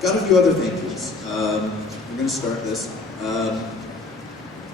got a few other thank yous. We're going to start this.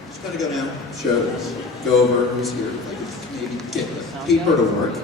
Just kind of go down, go over who's here. Like maybe get the paper to work.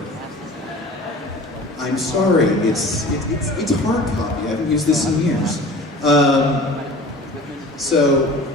I'm sorry, it's hard copy. I haven't used this in years. So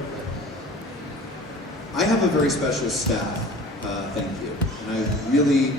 I have a very special staff. Thank you, and I really,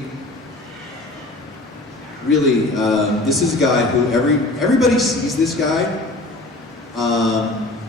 this is a guy who everybody sees this guy.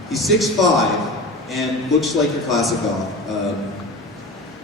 He's 6'5" and looks like your classic goth.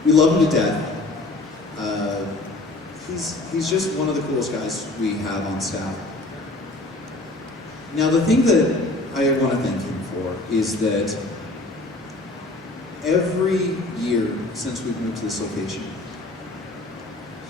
We love him to death. He's just one of the coolest guys we have on staff. Now, the thing that I want to thank him for is that every year since we've moved to this location,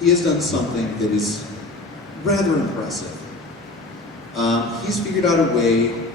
he has done something that is rather impressive. He's figured out a way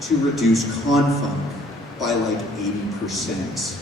to reduce con-funk by like 80%.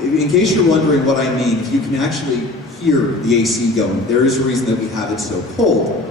In case you're wondering what I mean, if you can actually hear the AC going, there is a reason that we have it so cold.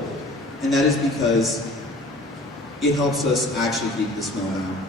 And that is because it helps us actually keep the smell down.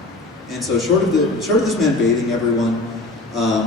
And so short of this man bathing everyone,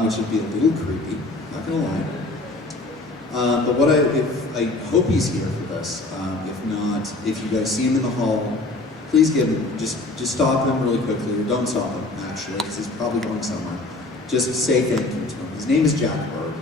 which would be a little creepy, not gonna lie. But I hope he's here for this. If not, if you guys see him in the hall, please give him, just stop him really quickly, or don't stop him actually, because he's probably going somewhere. Just say thank you to him. His name is Jack Bird.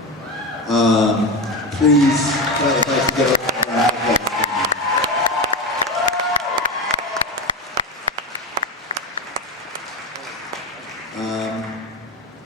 Please, if I can get up.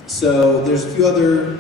So there's a few other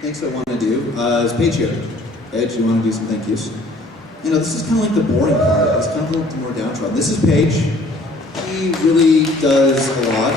things I want to do. Is Paige here? Paige, you want to do some thank yous? You know, this is kind of like the boring part. It's kind of like the more downtrodden. This is Paige. He really does a lot,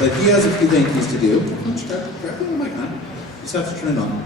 but he has a few thank yous to do. Grab the mic, huh? You just have to turn it on.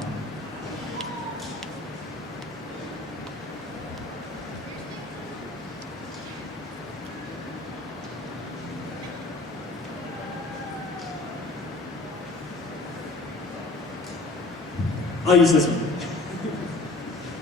I'll use this one.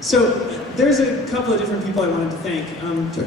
So there's a couple of different people I wanted to thank. Sure.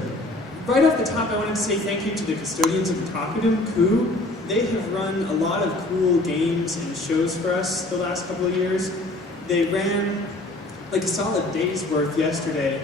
Right off the top, I wanted to say thank you to the custodians of the Takudum, Ku. They have run a lot of cool games and shows for us the last couple of years. They ran like a solid day's worth yesterday.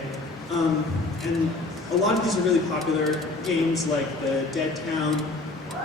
And a lot of these are really popular games like the Dead Town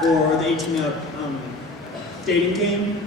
or the 18-up dating game.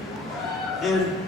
And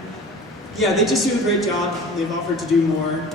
yeah, they just do a great job. They've offered to do more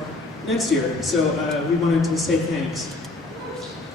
next year, so we wanted to say thanks.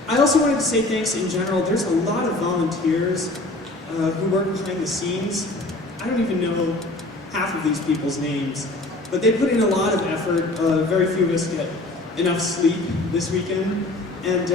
I also wanted to say thanks in general. There's a lot of volunteers who work behind the scenes. I don't even know half of these people's names, but they put in a lot of effort. Very few of us get enough sleep this weekend, and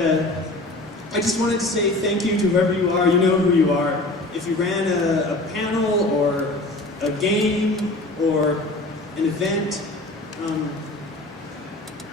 I just wanted to say thank you to whoever you are. You know who you are. If you ran a panel or a game or an event,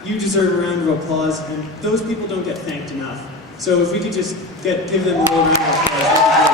you deserve a round of applause, and those people don't get thanked enough. So if we could just give them a little round of applause, that'd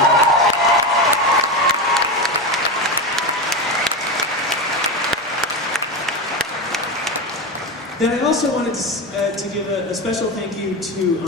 be great. Then I also wanted to give a special thank you to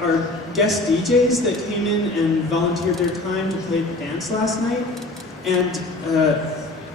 our guest DJs that came in and volunteered their time to play the dance last night, and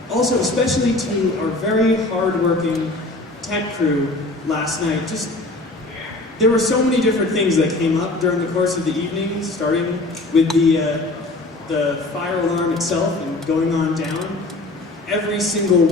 also especially to our very hard-working tech crew last night. There were so many different things that came up during the course of the evening, starting with the fire alarm itself and going on down. Every single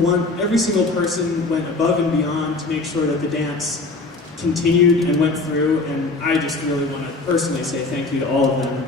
person went above and beyond to make sure that the dance continued and went through, and I just really want to personally say thank you to all of them.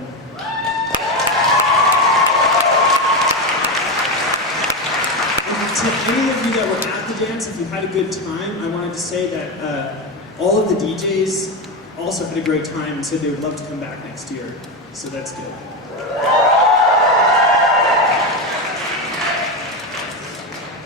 To any of you that were at the dance, if you had a good time, I wanted to say that all of the DJs also had a great time and said they would love to come back next year. So that's good.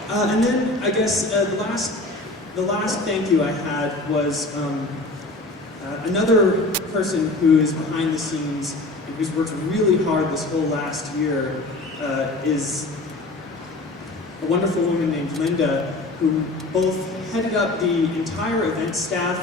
And then I guess the last thank you I had was another person who is behind the scenes and who's worked really hard this whole last year is a wonderful woman named Linda, who both headed up the entire event staff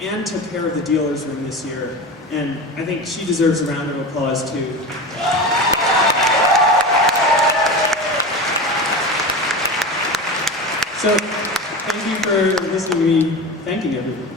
and took care of the dealer's room this year. And I think she deserves a round of applause too. So, thank you for listening to me thanking everyone.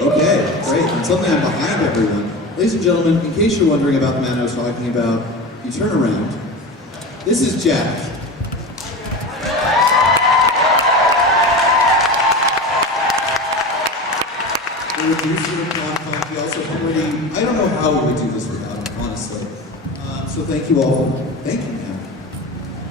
Okay, great. And suddenly I'm behind everyone. Ladies and gentlemen, in case you're wondering about the man I was talking about, you turn around. This is Jack. The producer of Con. He also already, I don't know how we would do this without him, honestly. So thank you all for thanking him.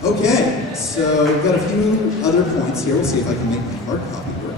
Okay, so we've got a few other points here. We'll see if I can make my hard copy work.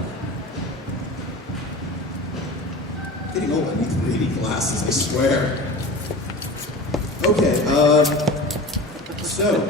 Getting old, I need 3D glasses, I swear. Okay, so.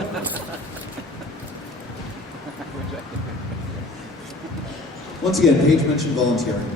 Once again, Paige mentioned volunteering.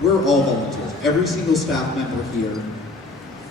We're all volunteers. Every single staff member here,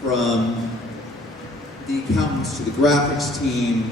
from the accountants to the graphics team,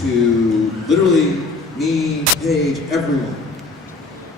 to literally me, Paige, everyone,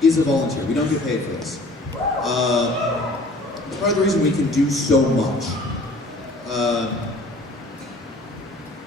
is a volunteer. We don't get paid for this. It's part of the reason we can do so much.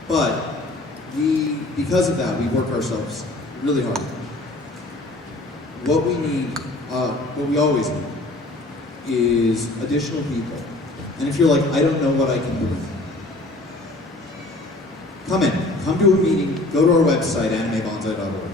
But because of that, we work ourselves really hard. What we need, what we always need, is additional people. And if you're like, I don't know what I can do, come in, come to a meeting, go to our website, animebanzai.org.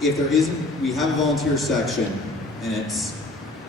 If there isn't, we have a volunteer section, and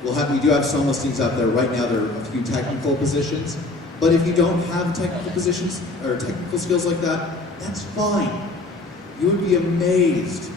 we do have some listings up there. Right now there are a few technical positions, but if you don't have technical positions, or technical skills like that, that's fine. You would be amazed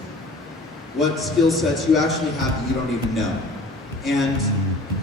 what skill sets you actually have that you don't even know. And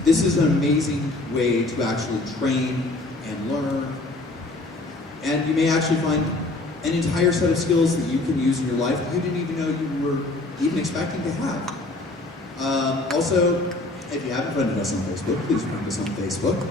this is an amazing way to actually train and learn. And you may actually find an entire set of skills that you can use in your life that you didn't even know you were even expecting to have. Also, if you haven't friended us on Facebook, please friend us on Facebook.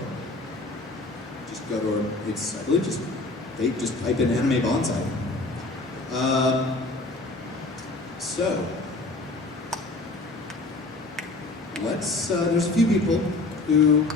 Just go to I believe just type in Anime Banzai. So, there's a few people who,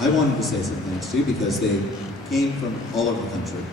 I wanted to say some thanks to because they came from all over the country.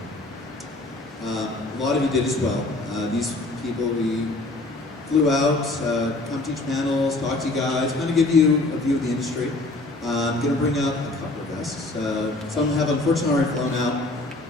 A lot of you did as well. These people, we flew out, come teach panels, talk to you guys, kind of give you a view of the industry. I'm going to bring up a couple of guests. Some have unfortunately already flown out.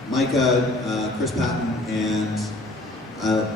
Micah, Chris Patton, and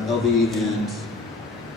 LB, and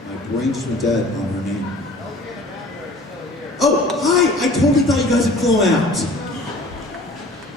my brain just went dead on her name. Oh, hi! I totally thought you guys had flown out.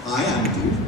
Hi, I'm a dude.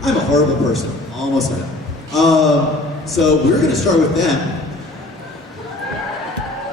I'm a horrible person. Almost said it. So we're going to start with them.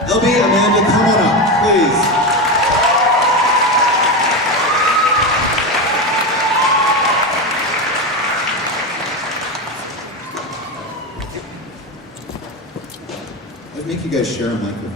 LB, Amanda, come on up, please. Let's make you guys share a microphone.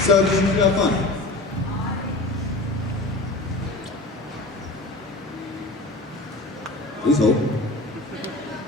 So, did you have fun? Please hold.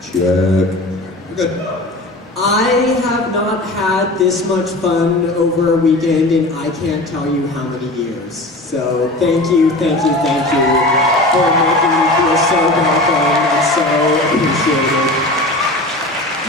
Check. We're good. I have not had this much fun over a weekend in I can't tell you how many years. So thank you for making me feel so welcome and so appreciated.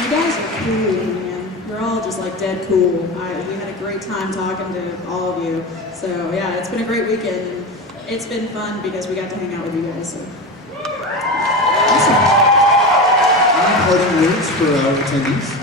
You guys are cool, man. We're all just like dead cool. We had a great time talking to all of you. So yeah, it's been a great weekend. And it's been fun because we got to hang out with you guys. So. Awesome. Any parting words for our attendees?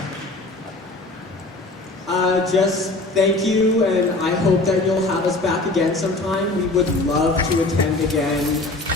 Just thank you, and I hope that you'll have us back again sometime. We would love to attend again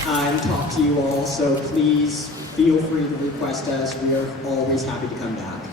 and talk to you all, so please feel free to request us. We are always happy to come back.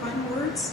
Final words?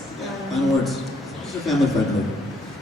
Final words. These are family friendly.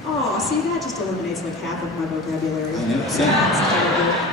Oh, see, that just eliminates like half of my vocabulary. I know, same. That's terrible.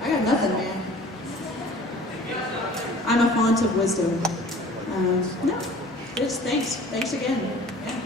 I got nothing, man. I'm a font of wisdom. No. just thanks again. Yeah.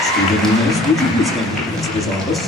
Stephen Nunez, would you please come to the principal's office?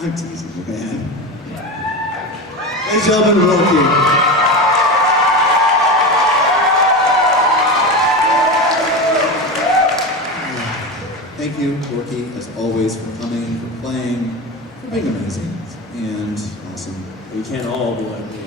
I'm teasing you, man. Ladies and gentlemen, Wilkie. Thank you, Wilkie, as always, for coming, for playing, for being amazing and awesome. We can't all be like me.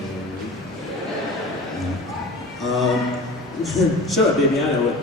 Shut up, baby, I know it.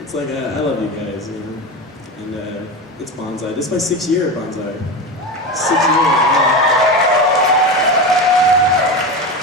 It's like, I love you guys, and it's Banzai. This is my 6th year at Banzai. 6 years.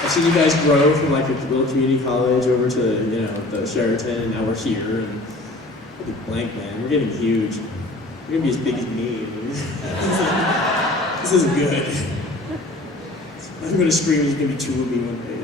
I've seen you guys grow from like a little community college over to, the Sheraton, and now we're here, and we'll be blank, man. We're getting huge. We're gonna be as big as me. This isn't good. I'm gonna scream, there's gonna be 2 of me one day.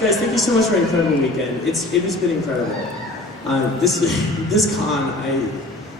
Guys, thank you so much for an incredible weekend. It has been incredible. This con,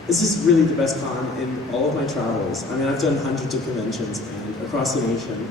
this is really the best con in all of my travels. I mean, I've done hundreds of conventions and across the nation.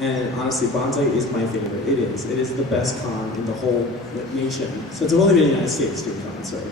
And honestly, Banzai is my favorite. It is. It is the best con in the whole nation. Since I've only been in the United States doing cons, so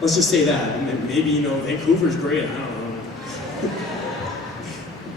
let's just say that. And maybe, Vancouver's great. I don't know.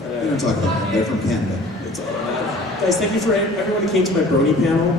But, We don't talk about that. They're from Canada. It's all right. Guys, thank you for everyone who came to my Brony panel.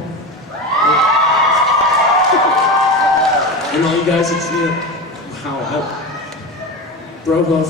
And all you guys, it's, bro love.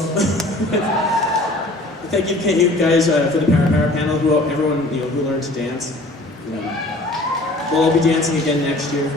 Thank you guys for the Para panel, everyone who learned to dance. We'll all be dancing again next year.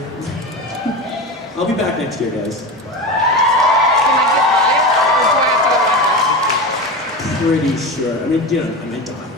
I'll be back next year, guys. Can I get by it, or do I have to go back? Pretty sure. I mean, I may die.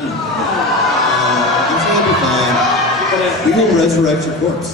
I'm sure it'll be fine. We will resurrect your corpse.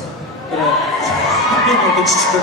It's true.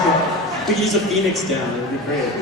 We can use a phoenix down. It would be great.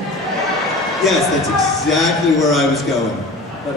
Yes, that's exactly where I was going. But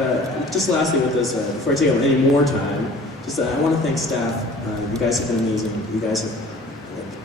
just lastly with this, before I take up any more time, I want to thank staff. You guys have been amazing. You guys have,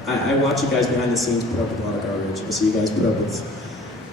I watch you guys behind the scenes put up with a lot of garbage. I see you guys put up with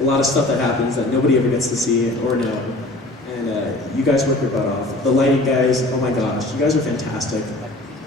a lot of stuff that happens that nobody ever gets to see or know. And you guys work your butt off. The lighting guys, oh my gosh, you guys are fantastic.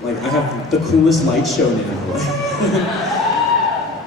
Like, I have the coolest light show now.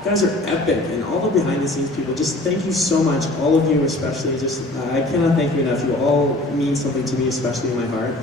You guys are epic, and all the behind-the-scenes people, just thank you so much, all of you especially. I cannot thank you enough. You all mean something to me, especially in my heart,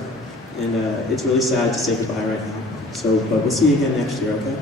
and it's really sad to say goodbye right now. But we'll see you again next year, okay?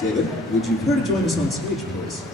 David, would you care to join us on stage, please?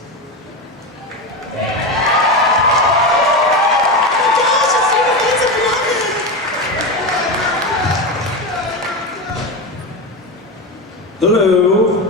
Hello.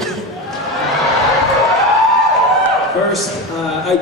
First, I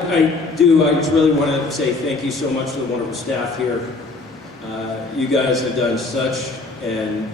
just really want to say thank you so much to the wonderful staff here. You guys have done such an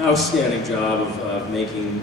outstanding job of making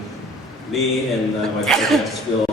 me and my friends feel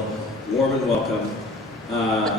warm and welcome.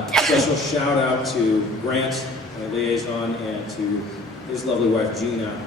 Special shout out to Grant, my liaison, and to his lovely wife Gina.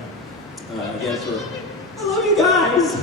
Again, I love you guys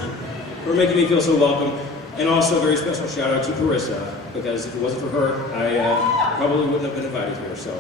for making me feel so welcome. And also a very special shout out to Carissa, because if it wasn't for her, I probably wouldn't have been invited here. So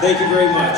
thank you very much.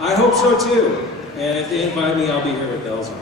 I hope so too. And if they invite me, I'll be here with bells on.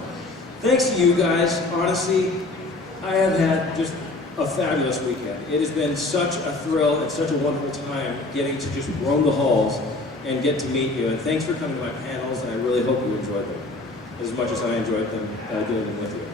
Thanks to you guys. Honestly, I have had just a fabulous weekend. It has been such a thrill and such a wonderful time getting to just roam the halls and get to meet you. And thanks for coming to my panels, and I really hope you enjoyed them as much as I enjoyed them doing them with you.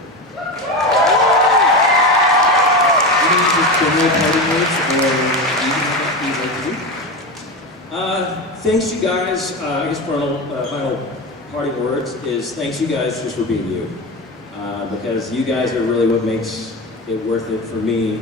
Any just general parting words or anything you'd like to do? Thanks you guys. I guess final parting words is thanks you guys just for being you. Because you guys are really what makes it worth it for me.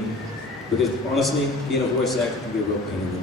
Because honestly, being a voice actor can be a real pain in the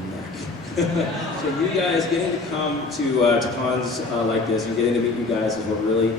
neck. So you guys getting to come to cons like this and getting to meet you guys is what really,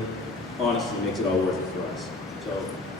honestly, makes it all worth it for us. So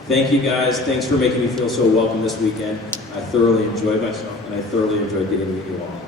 thank you guys. Thanks for making me feel so welcome this weekend. I thoroughly enjoyed myself, and I thoroughly enjoyed getting to meet you all.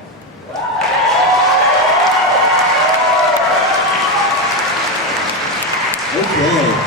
Okay.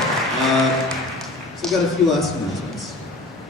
we got a few last announcements.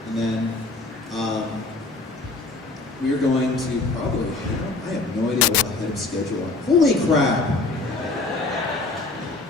And then we are going to probably, I have no idea what ahead of schedule. Holy crap!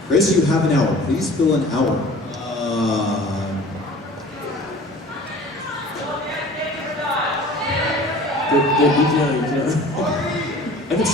Chris, you have an hour. Please fill an hour.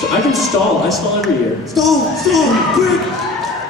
I can stall. I stall every year. Stall, quick!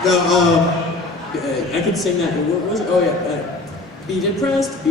No, I could sing that. What was it? Oh yeah. Be depressed,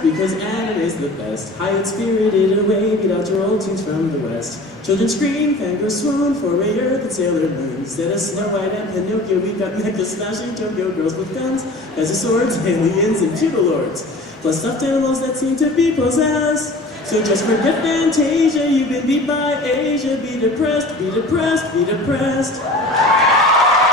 because anime is the best. High and spirited away, beat out your old tunes from the west. Children scream, fangirls swoon, for a earth and Sailor Moon. Instead of Snow White and Pinocchio, we got mecha slashing Tokyo girls with guns, as swords, aliens, and feudal lords. Plus stuffed animals that seem to be possessed. So just forget Fantasia, you've been beat by Asia. Be depressed, be depressed.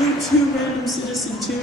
You two random citizen too?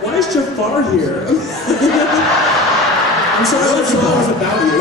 Why is Jafar here? I'm sorry that song was about you.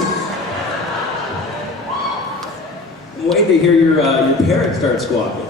I'm waiting to hear your parrot start squawking.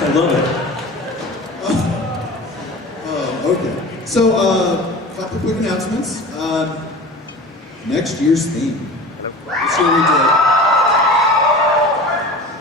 I love it. Okay. So, a couple quick announcements. Next year's theme. This year we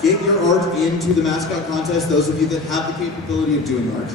did get your art into the mascot contest, those of you that have the capability of doing art.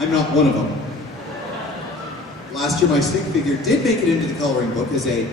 I'm not one of them. Last year my stick figure did make it into the coloring book as a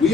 we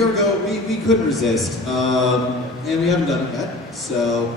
couldn't resist, and we haven't done it yet, so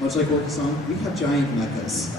much like Orca Song, we have giant mechas.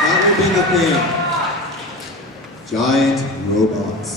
That will be the thing. Giant robots.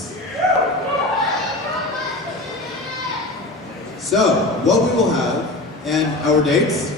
So, what we will have, and our dates,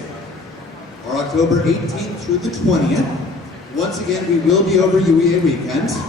are October 18th through the 20th. Once again, we will be over UEA weekend. So,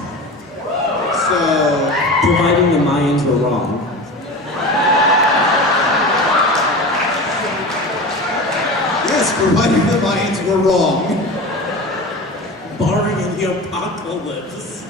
Providing the Mayans were wrong. yes, providing the Mayans were wrong. Barring in the apocalypse.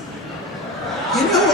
You know,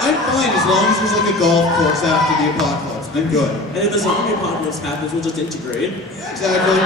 I'm fine as long as there's like a golf course after the apocalypse. I'm good. And if the zombie apocalypse happens, we'll just integrate. Exactly.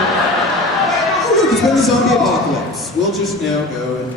Oh, look, it's been the zombie apocalypse. We'll just now go and,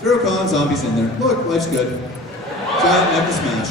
throw con zombies in there. Look, life's good. Giant epic smash.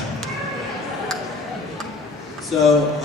So,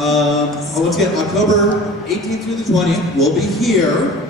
once again, October 18th through the 20th, we'll be here.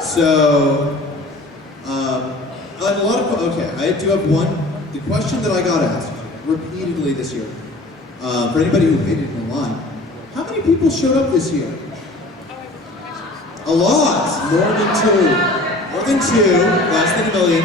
So, a lot of, okay, I do have the question that I got asked repeatedly this year, for anybody who paid it online, how many people showed up this year? A lot! More than two. More than two, less than a million.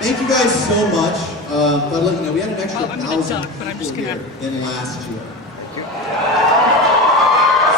Thank you guys so much. But I'll let you know, we had an extra 1,000 people here than last year.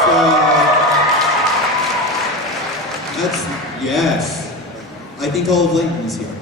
So, that's, yes. I think all of Layton is here,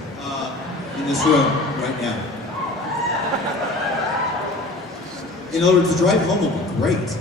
in this room right now. In other words, the drive home will be great.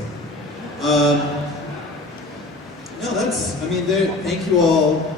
No, that's, I mean, thank you all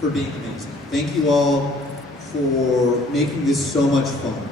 for being amazing. Thank you all for making this so much fun.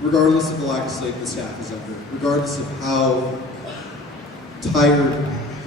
Regardless of the lack of sleep the staff is under, regardless of how tired,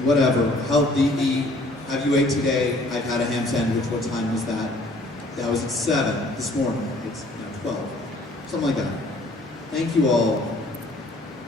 whatever, how have you ate today? I've had a ham sandwich. What time was that? That was at 7 this morning. It's now 12. Something like that. Thank you all.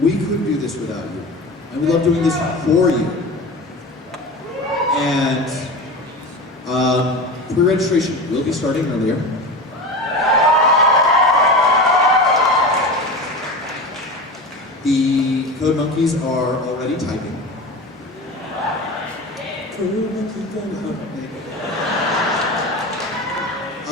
We couldn't do this without you. And we love doing this for you. And pre-registration will be starting earlier. The code monkeys are already typing.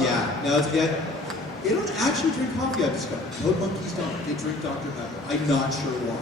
Yeah, no, they don't actually drink coffee, I've discovered. Code monkeys don't. They drink Dr. Pepper. I'm not sure why.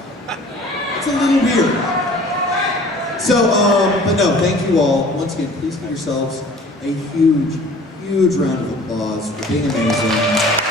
It's a little weird. So, but no, thank you all. Once again, please give yourselves a huge, huge round of applause for being amazing.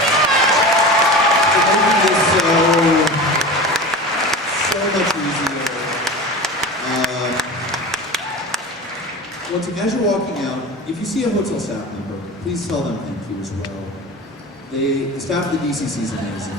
as you're walking out, if you see a hotel staff member, please tell them thank you as well. The staff of the DCC is amazing.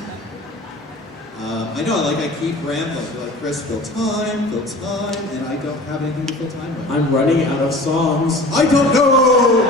I know, like I keep rambling. They're like, Chris, fill time, and I don't have anything to fill time with. I'm running out of songs. I don't know!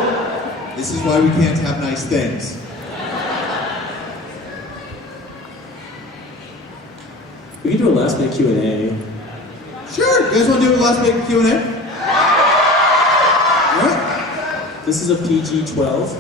This is why we can't have nice things. We can do a last minute Q&A. Sure, you guys want to do a last minute Q&A? Alright. This is a PG-12.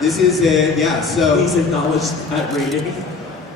This is a, yeah, so... Please acknowledge that rating.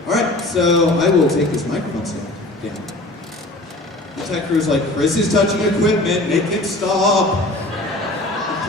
Alright, so I will take this microphone stand down. The tech crew's like, Chris is touching equipment, make him stop.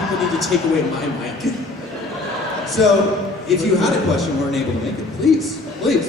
People need to take away my mic. So, if you had a question and weren't able to make it, please,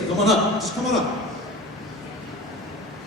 come on up. Just come on up.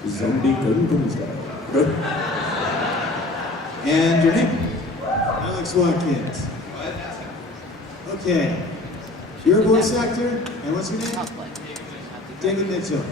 Zombie Gundam style. And your name? Alex Watkins. Okay. You're a voice actor, and what's your name? David Mitchell.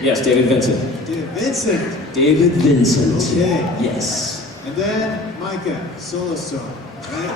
Yes, David Vincent. David Vincent. David Vincent. Okay. Yes. And then Micah, solo song. Right?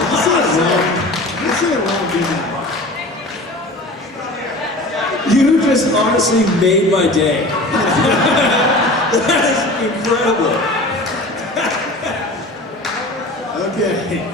I said it wrong, didn't I? You just honestly made my day. That is incredible. Okay.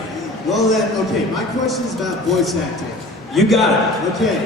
Well then, okay, my question is about voice acting. You got it. Okay.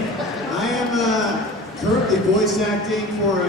I am currently voice acting for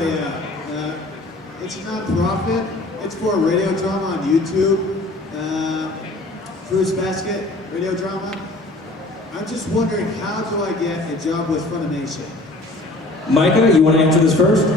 it's a non-profit. It's for a radio drama on YouTube. Fruits Basket radio drama. I'm just wondering, how do I get a job with Funimation? Micah, you want to answer this first?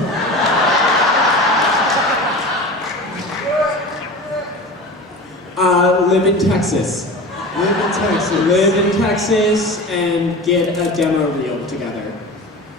Live in Texas. Live in Texas. Live in Texas and get a demo reel together.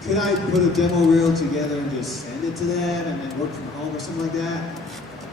Could I put a demo reel together and just send it to them and then work from home or something like that?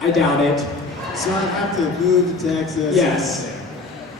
I doubt it. So I have to move to Texas. Yes.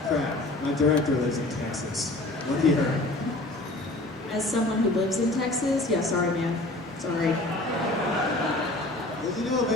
Crap. My director lives in Texas. Lucky her. As someone who lives in Texas, yeah, sorry, man. Sorry. Do you know of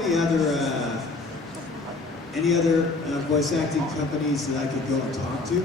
any other voice acting companies that I could go and talk to?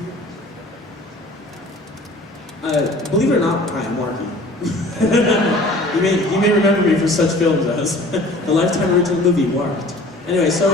Believe it or not, I am Marky. you may remember me from such films as the Lifetime original movie Warped. Anyway, so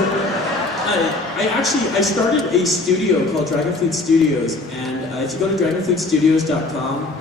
I started a studio called Dragonfleet Studios, and if you go to dragonfleetstudios.com,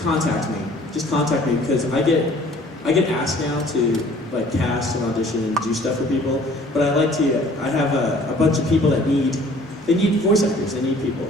contact me. Just contact me because I get asked now to like cast and audition and do stuff for people, but I have a bunch of people that need voice actors, they need people.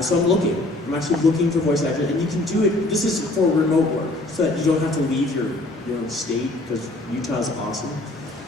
So I'm actually looking for voice actors, and you can do it, this is for remote work, so that you don't have to leave your own state, because Utah's awesome.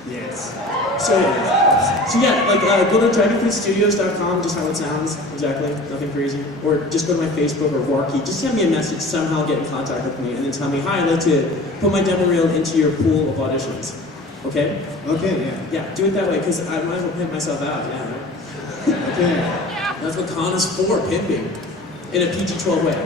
Yes. So yeah, like go to dragonfleetstudios.com, just how it sounds, exactly, nothing crazy. Or just go to my Facebook or Warky, just send me a message, somehow get in contact with me, and then tell me, hi, I'd like to put my demo reel into your pool of auditions. Okay? Okay, yeah. Yeah, do it that way, because I might as well pimp myself out, yeah. Right? Okay. That's what con is for, pimping. In a PG-12 way.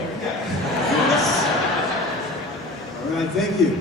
All right, thank you.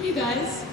You guys,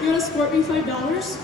you want to support me $5?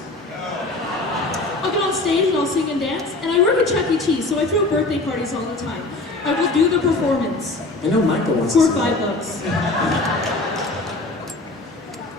I'll get on stage and I'll sing and dance, and I work at Chuck E. Cheese, so I throw birthday parties all the time. I will do the performance I know Michael wants for to see that.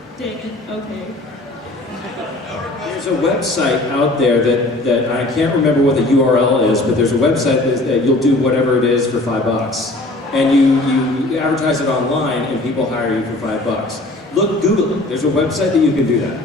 $5. Dang it, okay. There's a website out there that I can't remember what the URL is, but there's a website that you'll do whatever it is for $5. And you advertise it online and people hire you for $5. Look, Google it. There's a website that you can do that.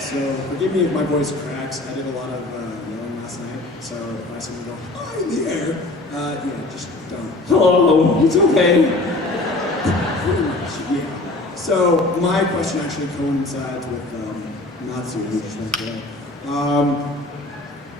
So, forgive me if my voice cracks. I did a lot of yelling last night, so if I see someone go, "I'm in the air," just don't. Hello, it's okay. Pretty much, yeah. So, my question actually coincides with Natsu, who just went there.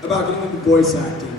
About getting into voice acting.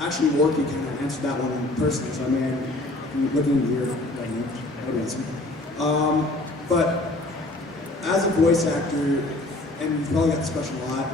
Actually, Warky kind of answered that one personally, so I mean, looking at your right now, I would answer. But as a voice actor, and you've probably got this question a lot,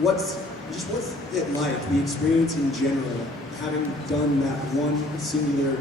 what's it like, the experience in general, having done that one singular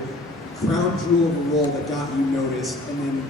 crown jewel of a role that got you noticed, and then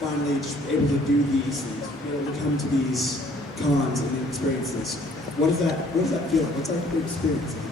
finally just able to do these able to come to these cons and experience this. What does that feel like? What's that experience like?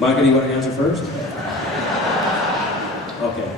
Micah, do you want to answer first? Okay.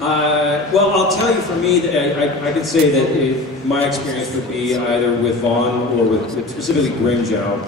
Well, I'll tell you for me, that I could say that my experience would be either with Vaughn or with specifically Grimjow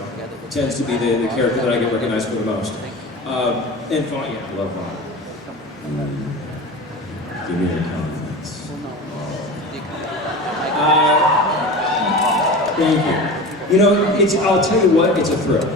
tends to be the character that I get recognized for the most. And Vaughn, yeah, I love Vaughn. Give me your confidence. Thank you. You know, I'll tell you what, it's a thrill.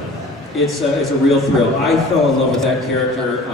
It's a real thrill. I fell in love with that character.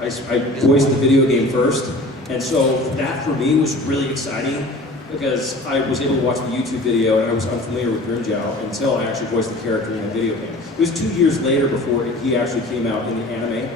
I voiced the video game first, and so that for me was really exciting because I was able to watch the YouTube video and I was unfamiliar with Grimjow until I actually voiced the character in the video game. It was 2 years later before he actually came out in the anime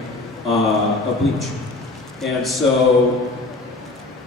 of Bleach. And so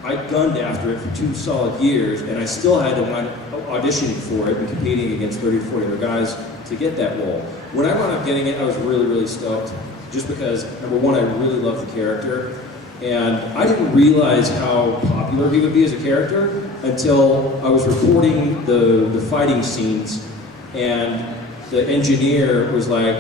I gunned after it for 2 solid years, and I still had to wind up auditioning for it and competing against 30 to 40 other guys to get that role. When I wound up getting it, I was really, really stoked. Just because, number one, I really loved the character, and I didn't realize how popular he would be as a character until I was recording the fighting scenes, and the engineer was like,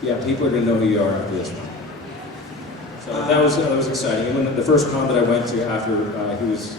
yeah, people are going to know who you are after this one. So that was exciting. And when the first con that I went to after he was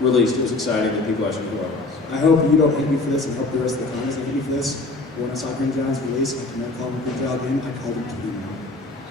released, it was exciting that people actually knew who I was. I hope you don't hate me for this, and I hope the rest of the cons don't hate me for this. When I saw Grimjow's release, I never called him Grimjow again, I called him Kitty Man.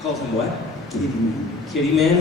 Called him what? Kitty Man. Kitty Man?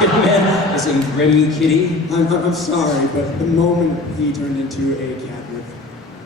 Kitty Man? As in Grim Kitty? I'm sorry, but the moment he turned into a cat with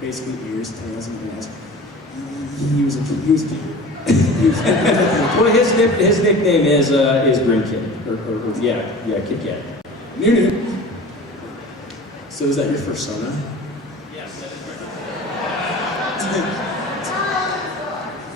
basically ears, tails, and nails, he was a kitty. Well, his nickname is Grim Kitty, or yeah, Kit Kat. New. So is that your persona? Yes, that is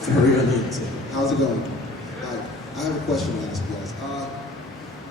Very romantic. How's it going? Hi. I have a question to ask you guys.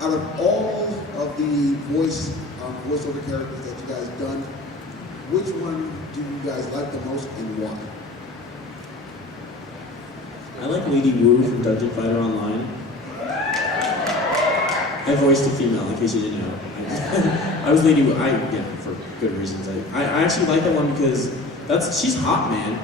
Out of all of the voiceover characters that you guys done, which one do you guys like the most and why? I like Lady Wu from Dungeon Fighter Online. I voiced a female, in case you didn't know. I was Lady Wu. For good reasons. I actually like that one because she's hot, man.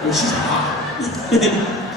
I mean, she's hot.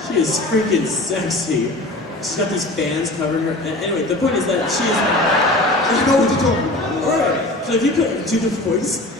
She is freaking sexy. She's got these fans covering her. And anyway, the point is that she is. I know what you're talking about. Alright, so if you could do the voice.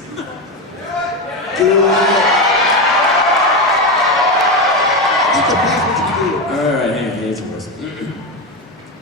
Alright, hey, it's a voice.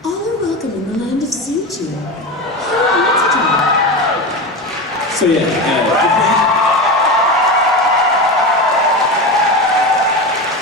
All are welcome in the land of Suju. So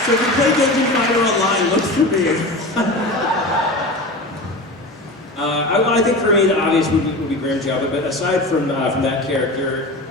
so if you play Dungeon Fighter Online, look for me. I think for me the obvious would be Grimjow, but aside from that character,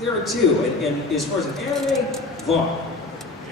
there are two. And as far as an anime, Vaughn.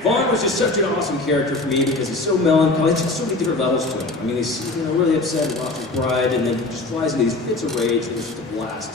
Vaughn was just such an awesome character for me because he's so melancholy. There's just so many different levels to him. I mean, he's really upset and lost his bride, and then he just flies into these fits of rage, and it's just a blast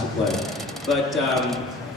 to play. But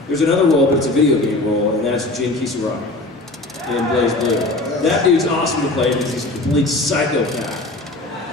there's another role, but it's a video game role, and that's Jin Kisaragi in Blaze Blue. That dude's awesome to play because he's a complete psychopath.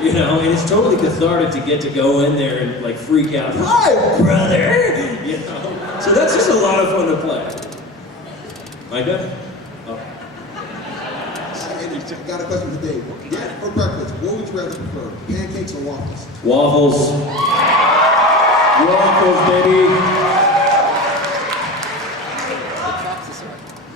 You know, and it's totally cathartic to get to go in there and like freak out. Hi, brother! You know, so that's just a lot of fun to play. Micah? Oh. I got a question for Dave. Yeah, for breakfast, what would you rather prefer, pancakes or waffles? Waffles. Waffles, baby.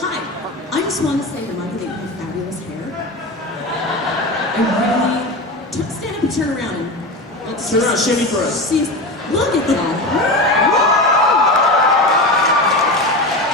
Hi, I just want to say to Micah that you have fabulous hair. I really stand up and turn around and let's Turn around, shimmy for us. See, look at that.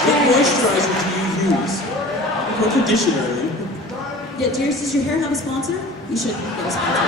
What moisturizer do you use? What conditioner? I mean? Yeah, dears, does your hair have a sponsor? You should get a sponsor.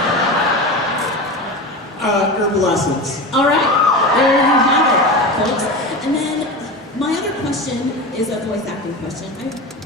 Herbal Essence. All right, there you have it, folks. And then my other question is a voice acting question.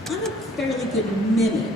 I'm a fairly good mimic.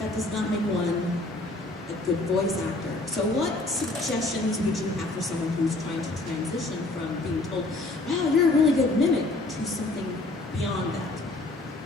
That does not make one a good voice actor. So what suggestions would you have for someone who's trying to transition from being told, wow, you're a really good mimic, to something beyond that?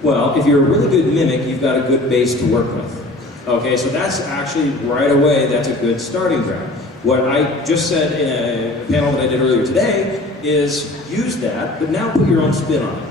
Well, if you're a really good mimic, you've got a good base to work with. Okay, so that's actually right away, that's a good starting ground. What I just said in a panel that I did earlier today is use that, but now put your own spin on it.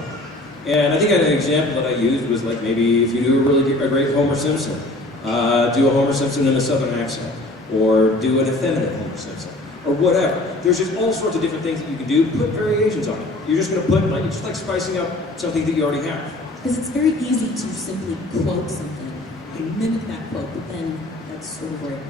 And I think an example that I used was like maybe if you do a great Homer Simpson, do a Homer Simpson in a Southern accent, or do an effeminate Homer Simpson, or whatever. There's just all sorts of different things that you can do. Put variations on it. You're just going to put it's just like spicing up something that you already have. Because it's very easy to simply quote something and mimic that quote, but then that's sort of where it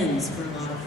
ends for a lot of.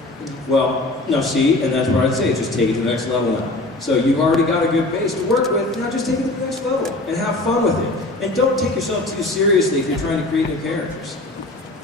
Well, no, see, and that's what I'd say. Just take it to the next level now. So you've already got a good base to work with. Now just take it to the next level and have fun with it. And don't take yourself too seriously if you're trying to create new characters.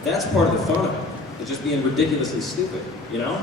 That's part of the fun of it. It's just being ridiculously stupid, you know?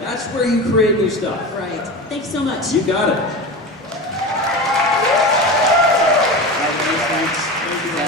That's where you create new stuff. Right. Thanks so much. You got it.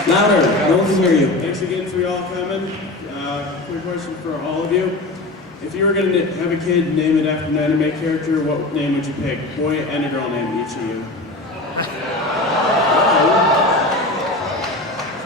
Louder. No one can hear you. Thanks again for y'all coming. Quick question for all of you. If you were going to have a kid, name it after an anime character, what name would you pick? Boy and a girl name, each of you.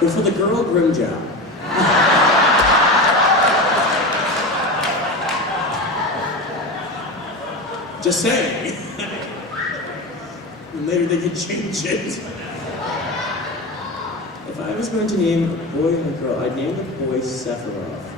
Well, for the girl, Grimjow. Just saying. And later they can change it. If I was going to name a boy and a girl, I'd name the boy Sephiroth.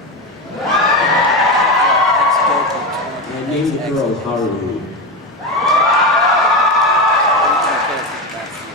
And I'd name the girl Haru.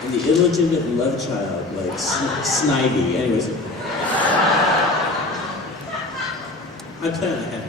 And the illegitimate love child, like Snivy. Anyways. I plan ahead.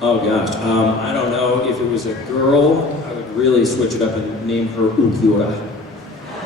Oh gosh, I don't know. If it was a girl, I would really switch it up and name her Ukiura.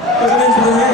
What's the name for the name?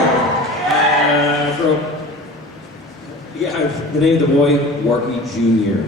The name of the boy, Warky Jr.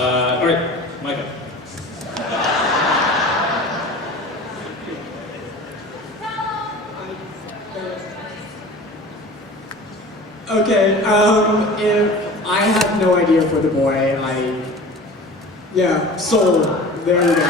All right, Micah. Okay, if I have no idea for the boy, Soul, there we go.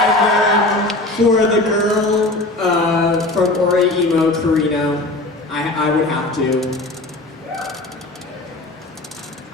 And then for the girl, from Ori Emo Karino, I would have to.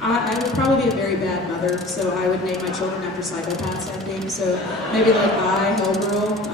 I would probably be a very bad mother, so I would name my children after psychopaths, I think. So maybe like Hellgirl,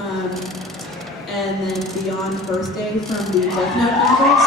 and then Beyond Birthday from the Death Note novels.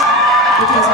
Because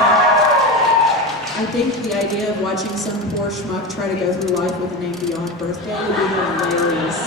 I think the idea of watching some poor schmuck try to go through life with the name Beyond Birthday would be hilarious.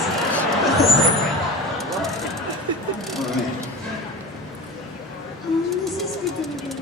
All right. This is for David.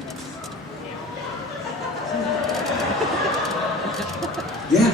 Yeah.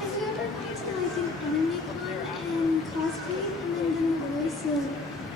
Have you ever gone to like an anime con and cosplayed and then done the voice of,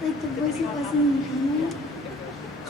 like the voice that wasn't in the anime?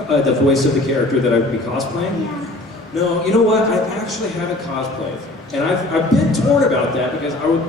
The voice of the character that I would be cosplaying? Yeah. No, you know what? I actually haven't cosplayed. And I've been torn about that because I would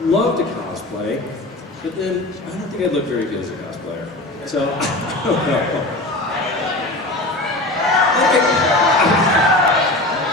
love to cosplay, but then I don't think I'd look very good as a cosplayer. So, I don't know.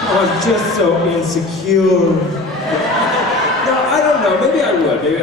I'm just so insecure. No, I don't know. Maybe I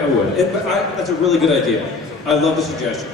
would. But that's a really good idea. I love the suggestion.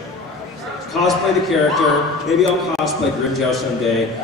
Cosplay the character. Maybe I'll cosplay Grimjow someday, and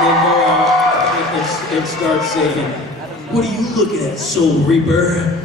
then go out and start saying, "What are you looking at, Soul Reaper?"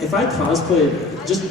If I cosplayed, just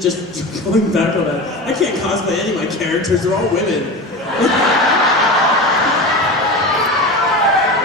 going back on that, I can't cosplay any of my characters, they're all women.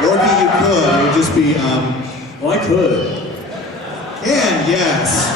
Or you could. It would just be, Well, I could. can, yes.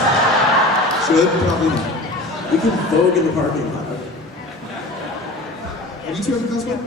Should, probably not. We can vogue in the parking lot. Have you two ever cosplayed?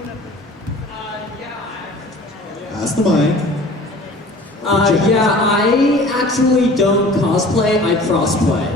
Ask the mic. I actually don't cosplay, I crossplay.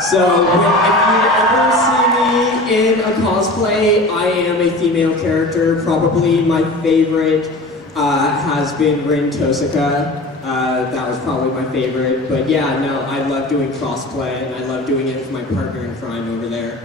So if you ever see me in a cosplay, I am a female character. Probably my favorite has been Rin Tosaka. That was probably my favorite. But yeah, no, I love doing crossplay, and I love doing it with my partner in crime over there.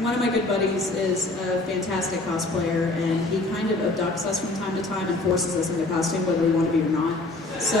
One one of my good buddies is a fantastic cosplayer, and he kind of abducts us from time to time and forces us into costume, whether we want to be or not. So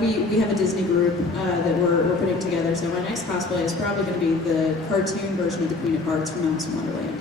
we have a Disney group that we're putting together. So my next cosplay is probably going to be the cartoon version of the Queen of Hearts from Alice in Wonderland.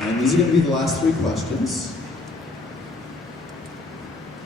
And these are going to be the last three questions.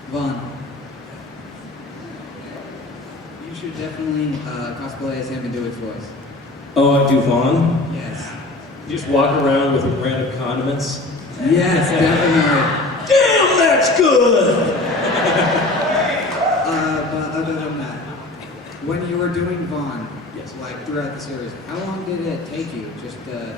Vaughn. You should definitely cosplay as him and do his voice. Oh, I do Vaughn? Yes. You just walk around with random condiments? Yes, definitely. Damn, that's good! But other than that, when you were doing Vaughn, Yes. like throughout the series, how long did it take you just to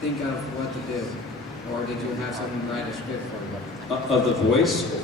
think of what to do? Or did you have someone write a script for you? Of the voice?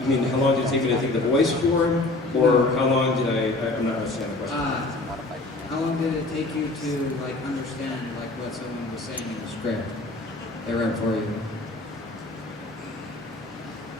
You mean how long did it take me to think of the voice for him? Or how long did I'm not understanding the question. How long did it take you to like understand like what someone was saying in the script they wrote for you?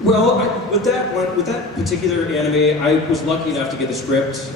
Well, with that particular anime, I was lucky enough to get the script.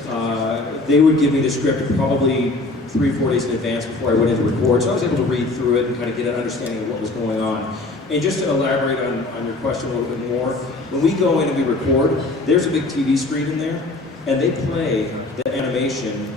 They would give me the script probably 3 or 4 days in advance before I went in to record, so I was able to read through it and kind of get an understanding of what was going on. And just to elaborate on your question a little bit more, when we go in and we record, there's a big TV screen in there, and they play the animation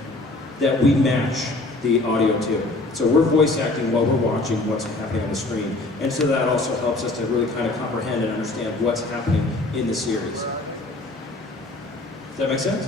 that we match the audio to. So we're voice acting while we're watching what's happening on the screen. And so that also helps us to really kind of comprehend and understand what's happening in the series. Does that make sense?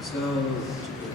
So,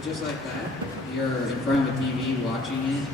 just like that, you're in front of a TV watching it,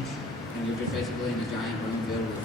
and you're just basically in a giant room filled with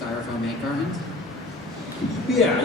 styrofoam egg cartons? Yeah,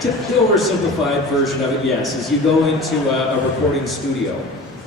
the oversimplified version of it, yes, is you go into a recording studio,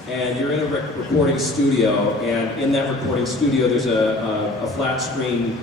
and you're in a recording studio, and in that recording studio there's a flat screen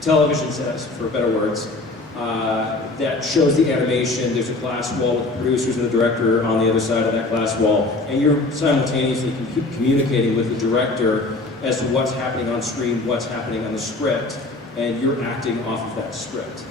television set, for better words, that shows the animation. There's a glass wall with the producers and the director on the other side of that glass wall, and you're simultaneously communicating with the director as to what's happening on screen, what's happening on the script, and you're acting off of that script.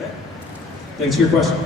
Okay. Thanks for your question.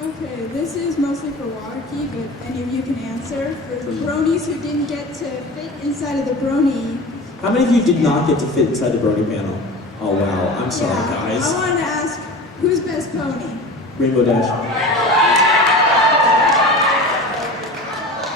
Okay, this is mostly for Waterkey, but any of you can answer. For the bronies who didn't get to fit inside of the brony. How many of you did not get to fit inside the Brony panel? Oh wow, I'm sorry guys. I wanted to ask, who's best pony? Rainbow Dash.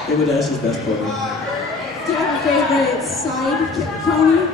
Rainbow Dash is best pony. Do you have a favorite side pony?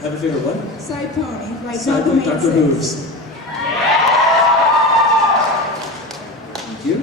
Have a favorite what? Side pony, like Side Dr. pony, Dr. Hooves. Thank you.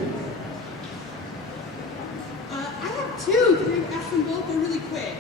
I have two. Can I ask them both? They're really quick.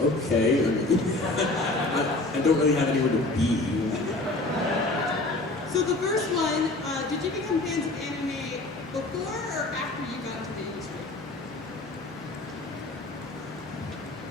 Okay. I don't really have anywhere to be. So the first one, did you become fans of anime before or after you got into the industry?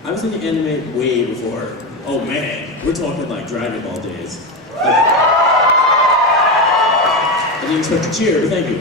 I was into anime way before. Oh man, we're talking like Dragon Ball days. I didn't expect to cheer, but thank you.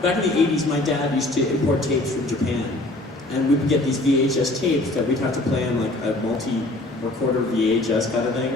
Back in the 80s, my dad used to import tapes from Japan. And we would get these VHS tapes that we'd have to play on like a multi-recorder VHS kind of thing.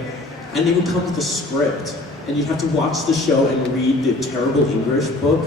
And they would come with a script. And you'd have to watch the show and read the terrible English book.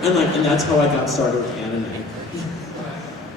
And that's how I got started with anime.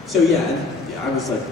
So yeah, I was like,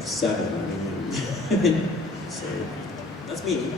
7. So that's me.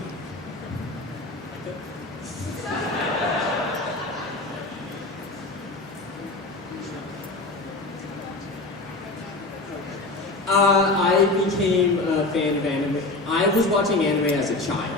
I became a fan of anime. I was watching anime as a child,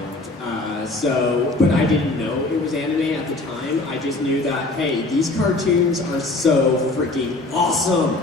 but I didn't know it was anime at the time. I just knew that, hey, these cartoons are so freaking awesome.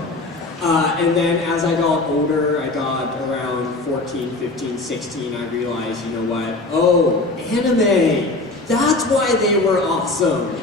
And then as I got older, I got around 14, 15, 16, I realized, you know what? Oh, anime! That's why they were awesome!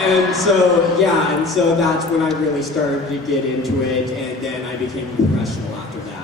And so that's when I really started to get into it, and then I became a professional after that.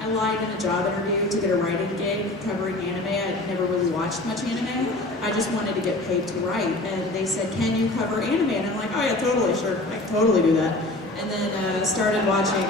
I lied in a job interview to get a writing gig covering anime. I'd never really watched much anime. I just wanted to get paid to write, and they said, "Can you cover anime?" And I'm like, "Oh yeah, totally, sure, I can totally do that." And then started watching.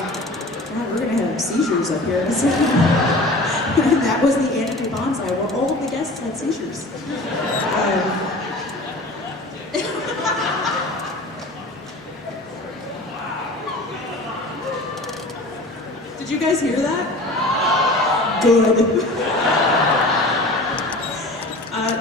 God, we're gonna have seizures up here. And that was the Anime Banzai, where all of the guests had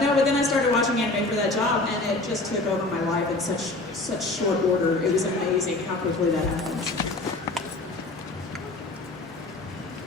No, but then I started watching anime for that job, and it just took over my life in such short order. It was amazing how quickly that happened.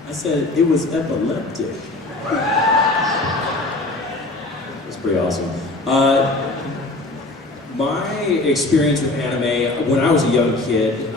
I said it was epileptic. It's pretty awesome. My experience with anime, when I was a young kid,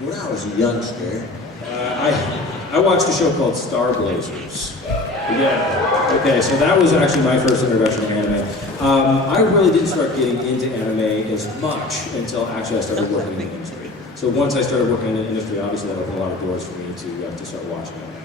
When I was a youngster, I watched a show called Star Blazers. Yeah. Okay, so that was actually my first introduction to anime. I really didn't start getting into anime as much until actually I started working in the industry. So once I started working in the industry, obviously that opened a lot of doors for me to start watching anime.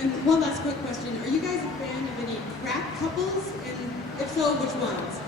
And one last quick question. Are you guys a fan of any crack couples? And if so, which ones?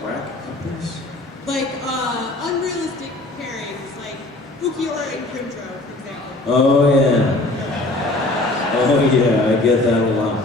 Crack couples? Like, unrealistic pairings, like Ukiura and Krimtro, for example. oh yeah. Oh yeah, I get that a lot.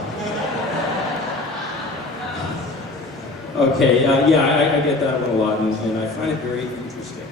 Okay, yeah, I get that one a lot, and I find it very interesting.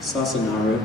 Sasanaru.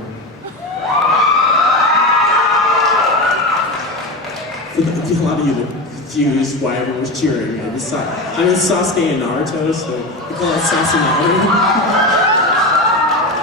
For a lot of you that confused why everyone was cheering, I mean Sasuke and Naruto, so they call it Sasanaru.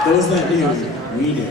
Those that knew, we knew.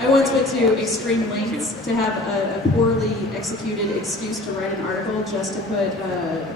I once went to extreme lengths to have a poorly executed excuse to write an article just to put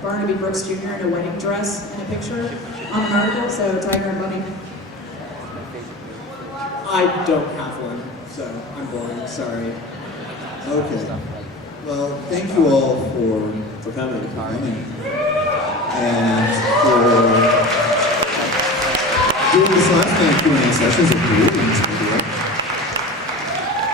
Barnaby Brooks Jr. in a wedding dress in a picture on an article, so Tiger and Bunny. I don't have one, so I'm boring. Sorry. Okay. Well, thank you all for coming. And for doing this last night Q&A sessions of greetings,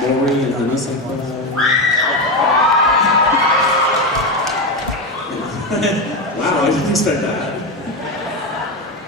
Mori and Honeysuckle. Wow, I didn't expect that.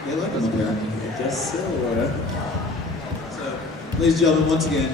They like them up here. I guess so. So, ladies and gentlemen, once again,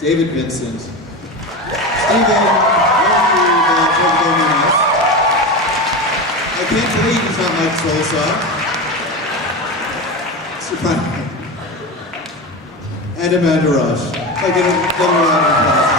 David Vincent, Steven, I can't believe he's not Mike Solsa. Surprise. And Amanda Rush. Like, get a round of applause.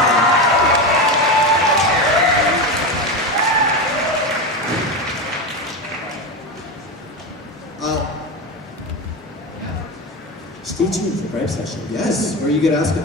Stay tuned for gripe session. Yes, where you get asked.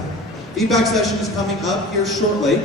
Feedback session is coming up here shortly.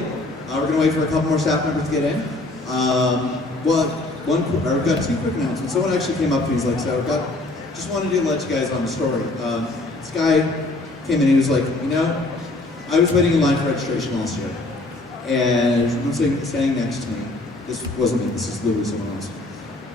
We're going to wait for a couple more staff members to get in. We've got two quick announcements. Someone actually came up to me, he's like, just wanted to let you guys on the story. This guy came in, he was like, I was waiting in line for registration last year. And someone standing next to me, this wasn't me, this is literally someone else.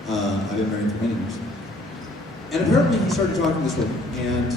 I've been married for many years. And apparently he started talking to this woman, and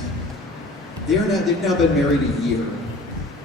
they've now been married a year,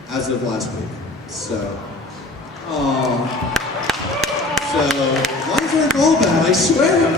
as of last week. So, lines aren't all bad, I swear.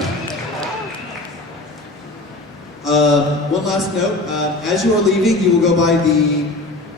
One last note, as you are leaving, you will go by the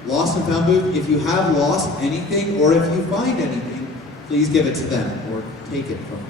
Lost and Found booth. If you have lost anything, or if you find anything, please give it to them, or take it from them.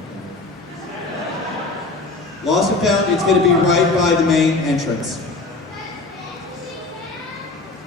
Lost and Found, it's going to be right by the main entrance.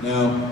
No,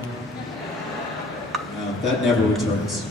that never returns.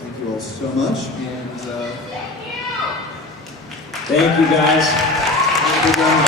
Thank you all so much, and Thank you, guys. Thank you, guys.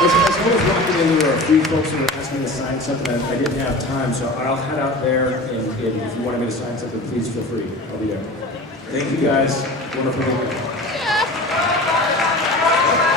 As I was walking in, there were a few folks who were asking me to sign something. I didn't have time, so I'll head out there, and if you wanted me to sign something, please feel free. I'll be there. Thank you, guys. Wonderful meeting.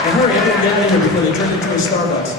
And hurry, I'm going to get in here before they turn into a Starbucks.